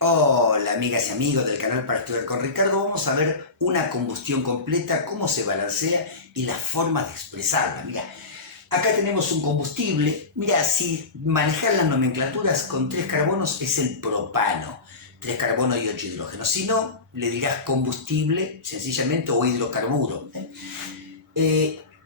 Hola amigas y amigos del canal para estudiar con Ricardo. Vamos a ver una combustión completa, cómo se balancea y las formas de expresarla. Mira, acá tenemos un combustible. Mira, si manejar las nomenclaturas con 3 carbonos es el propano. 3 carbonos y 8 hidrógenos. Si no, le dirás combustible sencillamente o hidrocarburo.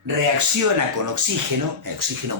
Reacciona con oxígeno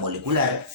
molecular,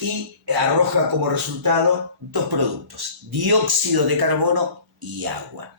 y arroja como resultado 2 productos, dióxido de carbono y agua.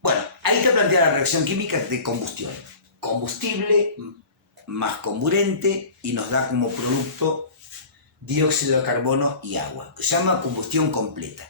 Bueno, hay que plantear la reacción química de combustión. Combustible más comburente y nos da como producto dióxido de carbono y agua. Se llama combustión completa.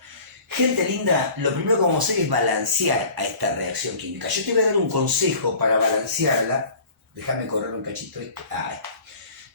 Gente linda, lo primero que vamos a hacer es balancear a esta reacción química. Yo te voy a dar un consejo para balancearla. Déjame correr un cachito. Te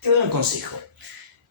voy a dar un consejo.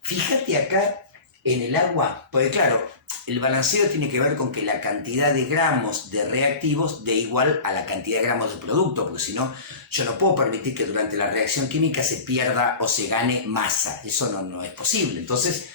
Fíjate acá en el agua, porque claro, el balanceo tiene que ver con que la cantidad de gramos de reactivos dé igual a la cantidad de gramos de producto, porque si no, yo no puedo permitir que durante la reacción química se pierda o se gane masa. Eso no es posible. Entonces,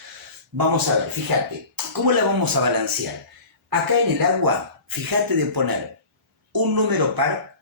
vamos a ver, fíjate, ¿cómo la vamos a balancear? Acá en el agua, fíjate de poner un número par,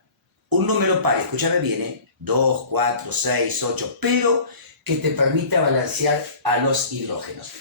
escúchame bien, 2, 4, 6, 8, pero que te permita balancear a los hidrógenos.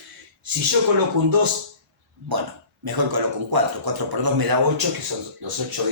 Si yo coloco un 2, bueno, mejor coloco un 4. 4 por 2 me da 8, que son los 8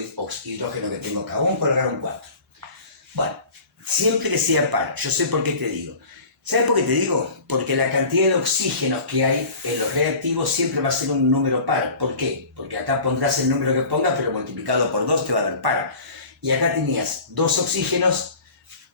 hidrógenos que tengo acá. Vamos a colocar un 4. Bueno, siempre que sea par. Yo sé por qué te digo. ¿Sabes por qué te digo? Porque la cantidad de oxígenos que hay en los reactivos siempre va a ser un número par. ¿Por qué? Porque acá pondrás el número que pongas, pero multiplicado por 2 te va a dar par. Y acá tenías 2 oxígenos.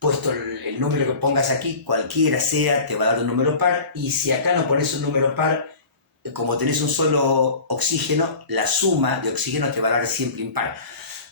Puesto el número que pongas aquí, cualquiera sea, te va a dar un número par, y si acá no pones un número par, como tenés un solo oxígeno, la suma de oxígeno te va a dar siempre impar.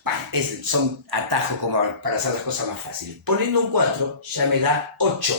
Bueno, son atajos como para hacer las cosas más fáciles. Poniendo un 4 ya me da 8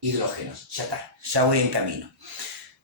hidrógenos, ya está, ya voy en camino.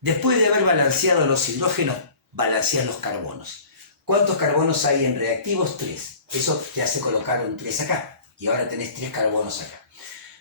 Después de haber balanceado los hidrógenos, balanceas los carbonos. ¿Cuántos carbonos hay en reactivos? 3. Eso te hace colocar un 3 acá, y ahora tenés 3 carbonos acá.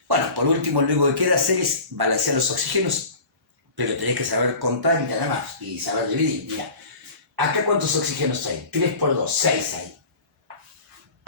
Bueno, por último, lo único que queda hacer es balancear los oxígenos, pero tenés que saber contar y nada más, y saber dividir. Mira, acá ¿cuántos oxígenos hay? 3 por 2, 6 hay.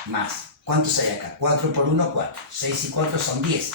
Más. ¿Cuántos hay acá? 4 por 1, 4. 6 y 4 son 10.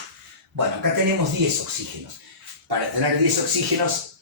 Bueno, acá tenemos 10 oxígenos. Para tener 10 oxígenos,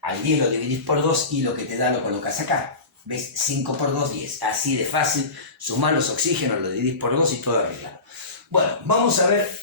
al 10 lo dividís por 2 y lo que te da lo colocas acá. ¿Ves? 5 por 2, 10. Así de fácil. Sumar los oxígenos, lo dividís por 2 y todo arreglado. Bueno, vamos a ver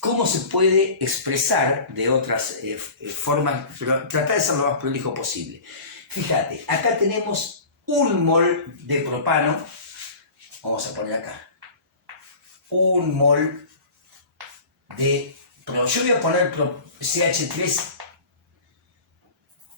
cómo se puede expresar de otras formas, pero tratar de ser lo más prolijo posible. Fíjate, acá tenemos 1 mol de propano. Vamos a poner acá 1 mol de yo voy a poner CH3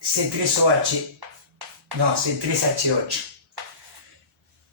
C3OH, no, C3H8.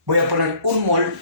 Voy a poner 1 mol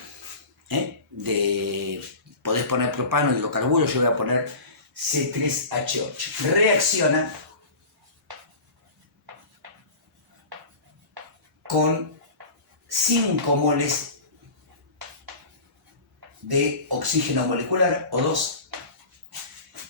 podés poner propano, hidrocarburos, yo voy a poner C3H8. Reacciona con 5 moles de oxígeno molecular, O2,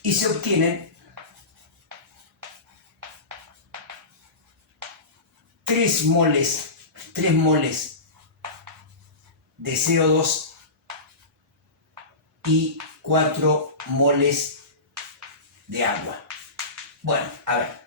y se obtienen 3 moles de CO2 y 4 moles de agua. Bueno, a ver.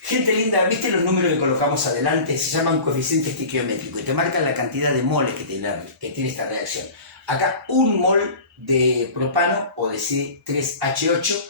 Gente linda, ¿viste los números que colocamos adelante? Se llaman coeficientes estequiométricos y te marcan la cantidad de moles que tiene esta reacción. Acá 1 mol de propano o de C3H8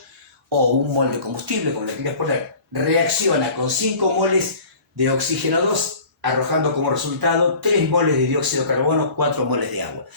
o 1 mol de combustible, como le quieras poner, reacciona con 5 moles de oxígeno 2, arrojando como resultado 3 moles de dióxido de carbono, 4 moles de agua.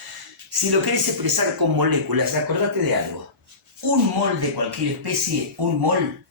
Si lo querés expresar con moléculas, acordate de algo. 1 mol de cualquier especie, 1 mol,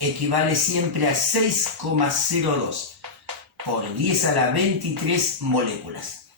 equivale siempre a 6,02 por 10 a la 23 moléculas.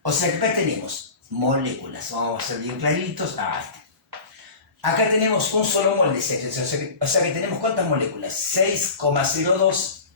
O sea que acá tenemos moléculas. Vamos a ser bien claritos. Acá tenemos un solo mol de sexo. O sea que tenemos ¿cuántas moléculas? 6,02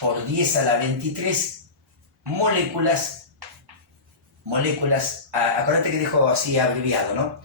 por 10 a la 23 moléculas moléculas, acuérdate que dejo así abreviado, ¿no?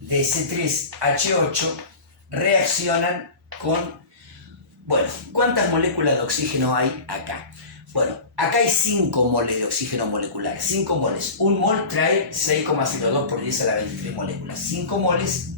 De C3H8 reaccionan con, bueno, ¿cuántas moléculas de oxígeno hay acá? Bueno, acá hay 5 moles de oxígeno molecular, 5 moles. Un mol trae 6,02 por 10 a la 23 moléculas. 5 moles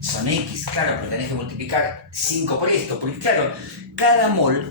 son X, claro, pero tenés que multiplicar 5 por esto, porque claro, cada mol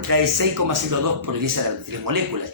trae 6,02 por 10 a la 23 moléculas.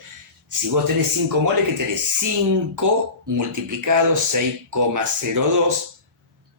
Si vos tenés 5 moles, ¿qué tenés? 5 multiplicado 6,02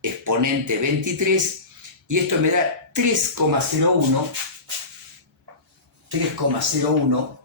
exponente 23, y esto me da 3,01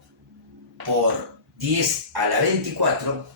por 10 a la 24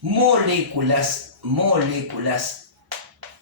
moléculas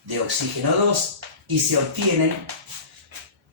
de oxígeno 2, y se obtienen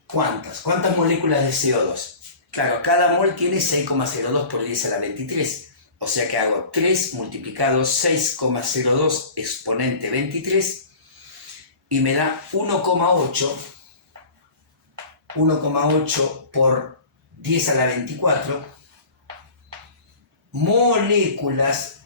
¿cuántas moléculas de CO2? Claro, cada mol tiene 6,02 por 10 a la 23, o sea que hago 3 multiplicado 6,02 exponente 23, y me da 1,8 por 10 a la 24 moléculas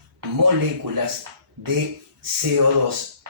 de CO2,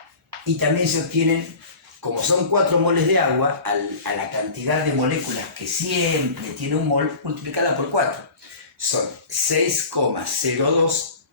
y también se obtienen, como son 4 moles de agua, a la cantidad de moléculas que siempre tiene un mol, multiplicada por 4. Son 6,02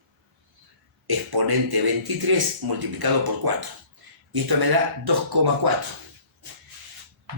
exponente 23 multiplicado por 4. Y esto me da 2,4.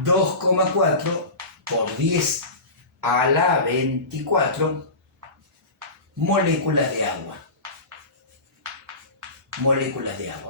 2,4 por 10 a la 24 moléculas de agua.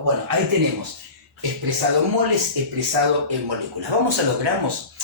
Bueno, ahí tenemos expresado en moles, expresado en moléculas. Vamos a los gramos.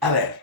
A ver,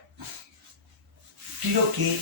quiero que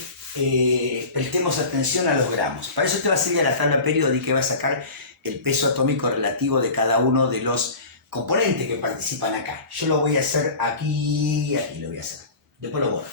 prestemos atención a los gramos. Para eso te va a servir a la tabla periódica y va a sacar el peso atómico relativo de cada uno de los componentes que participan acá. Yo lo voy a hacer aquí lo voy a hacer. Después lo borro.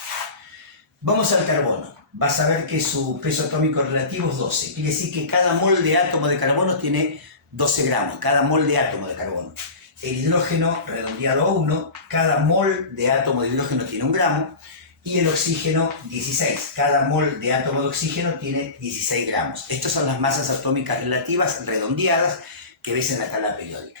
Vamos al carbono. Vas a ver que su peso atómico relativo es 12. Quiere decir que cada mol de átomo de carbono tiene 12 gramos. Cada mol de átomo de carbono. El hidrógeno, redondeado a 1, cada mol de átomo de hidrógeno tiene 1 gramo. Y el oxígeno, 16. Cada mol de átomo de oxígeno tiene 16 gramos. Estas son las masas atómicas relativas redondeadas que ves en la tabla periódica.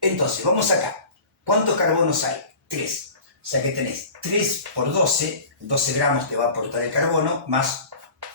Entonces, vamos acá. ¿Cuántos carbonos hay? 3. O sea que tenés 3 por 12, 12 gramos te va a aportar el carbono, más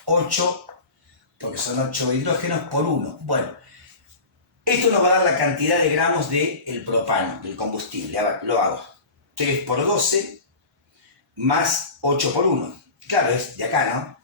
8, porque son 8 hidrógenos, por 1. Bueno, esto nos va a dar la cantidad de gramos del propano, del combustible. A ver, lo hago. 3 por 12 más 8 por 1. Claro, es de acá, ¿no?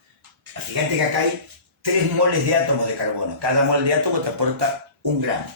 Fíjate que acá hay 3 moles de átomos de carbono. Cada mol de átomo te aporta 1 gramo.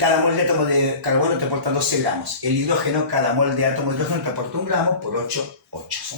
Cada mol de átomo de carbono te aporta 12 gramos. El hidrógeno, cada mol de átomo de hidrógeno te aporta 1 gramo, por 8, 8. ¿Sí?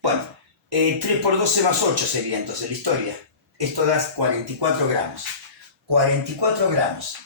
Bueno, 3 por 12 más 8 sería entonces la historia. Esto da 44 gramos. 44 gramos.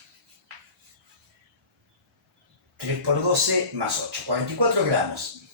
3 por 12 más 8. 44 gramos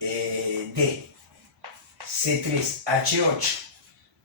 de C3H8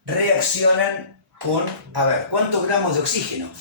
reaccionan con, a ver, ¿cuántos gramos de oxígeno?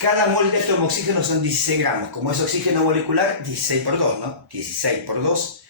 Cada mol de átomo de oxígeno son 16 gramos. Como es oxígeno molecular, 16 por 2, ¿no? 16 por 2.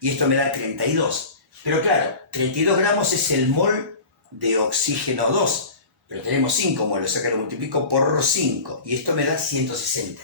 Y esto me da 32. Pero claro, 32 gramos es el mol de oxígeno 2. Pero tenemos 5 moles, o sea que lo multiplico por 5. Y esto me da 160.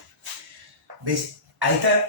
¿Ves? Ahí está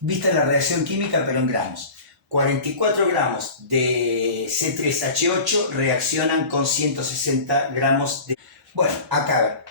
vista la reacción química, pero en gramos. 44 gramos de C3H8 reaccionan con 160 gramos de... Bueno, acá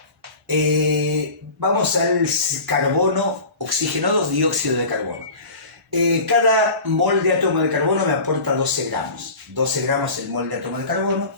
vamos al carbono, oxígeno 2, dióxido de carbono. Cada mol de átomo de carbono me aporta 12 gramos. 12 gramos el mol de átomo de carbono.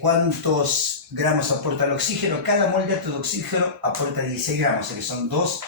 ¿Cuántos gramos aporta el oxígeno? Cada mol de átomo de oxígeno aporta 16 gramos, o sea que son 2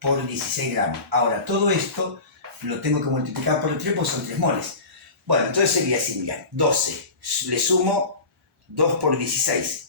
por 16 gramos. Ahora, todo esto lo tengo que multiplicar por el 3 porque son 3 moles. Bueno, entonces sería así, mira, 12. Le sumo 2 por 16.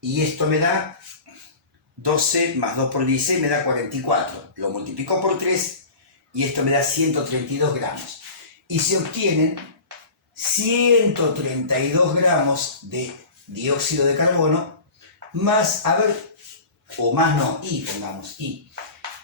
Y esto me da 12 más 2 por 16 me da 44. Lo multiplico por 3 y esto me da 132 gramos. Y se obtienen 132 gramos de dióxido de carbono más, a ver, o más no, y pongamos, y.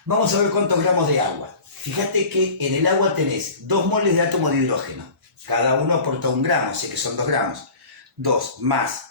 Vamos a ver cuántos gramos de agua. Fíjate que en el agua tenés 2 moles de átomo de hidrógeno. Cada uno aporta 1 gramo, así que son 2 gramos. 2 más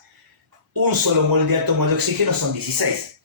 un solo mol de átomo de oxígeno son 16.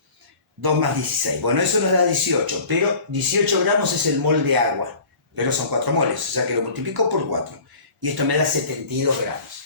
2 más 16. Bueno, eso nos da 18, pero 18 gramos es el mol de agua, pero son 4 moles, o sea que lo multiplico por 4. Y esto me da 72 gramos.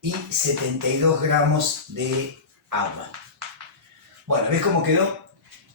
Y 72 gramos de agua. Bueno, ¿ves cómo quedó?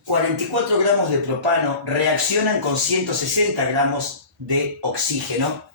44 gramos de propano reaccionan con 160 gramos de oxígeno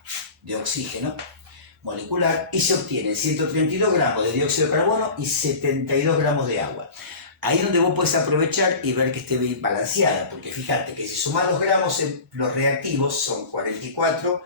molecular y se obtienen 132 gramos de dióxido de carbono y 72 gramos de agua. Ahí es donde vos podés aprovechar y ver que esté bien balanceada, porque fíjate que si sumás los gramos en los reactivos son 44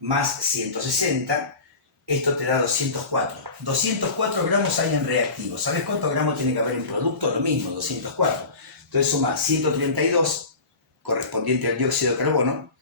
más 160, esto te da 204. 204 gramos hay en reactivos. ¿Sabes cuántos gramos tiene que haber en producto? Lo mismo, 204. Entonces suma 132, correspondiente al dióxido de carbono,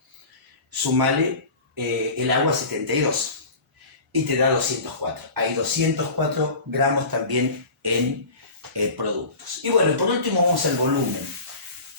sumale el agua 72 y te da 204. Hay 204 gramos también en productos. Y bueno, por último vamos al volumen.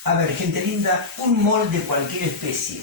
A ver, gente linda, un mol de cualquier especie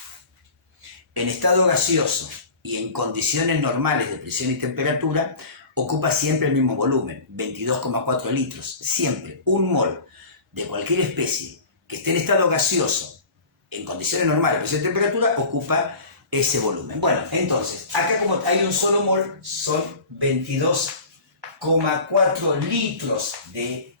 en estado gaseoso y en condiciones normales de presión y temperatura ocupa siempre el mismo volumen, 22,4 litros. Siempre un mol de cualquier especie que esté en estado gaseoso en condiciones normales de presión y temperatura ocupa ese volumen. Bueno, entonces, acá como hay un solo mol, son 22,4 litros de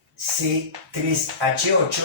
C3H8.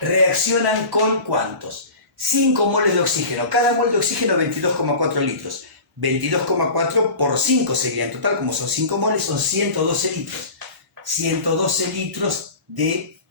Reaccionan con ¿cuántos? 5 moles de oxígeno. Cada mol de oxígeno 22,4 litros. 22,4 por 5 sería en total, como son 5 moles, son 112 litros. 112 litros de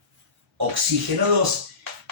oxígeno 2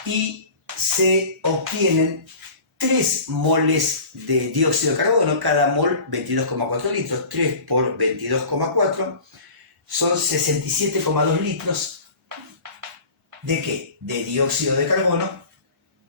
y se obtienen 3 moles de dióxido de carbono, cada mol 22,4 litros, 3 por 22,4 son 67,2 litros. ¿De qué? De dióxido de carbono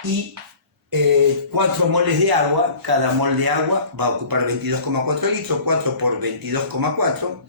y 4 moles de agua, cada mol de agua va a ocupar 22,4 litros, 4 por 22,4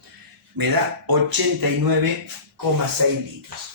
me da 89,6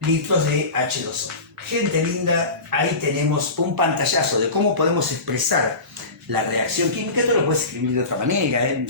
litros de H2O. Gente linda, ahí tenemos un pantallazo de cómo podemos expresar la reacción química. Esto lo puedes escribir de otra manera,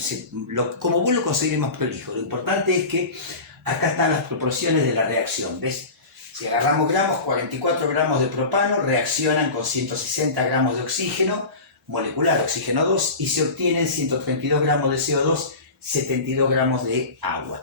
como vos lo conseguís más prolijo. Lo importante es que acá están las proporciones de la reacción, ¿ves? Si agarramos gramos, 44 gramos de propano reaccionan con 160 gramos de oxígeno molecular, oxígeno 2, y se obtienen 132 gramos de CO2, 72 gramos de agua.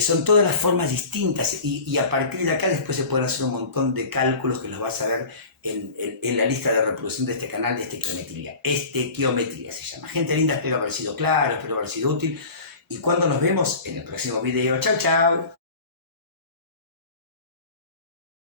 Son todas las formas distintas y a partir de acá después se pueden hacer un montón de cálculos que los vas a ver en la lista de reproducción de este canal de estequiometría. Estequiometría se llama. Gente linda, espero haber sido claro, espero haber sido útil. Y cuando nos vemos en el próximo video. Chao, chao.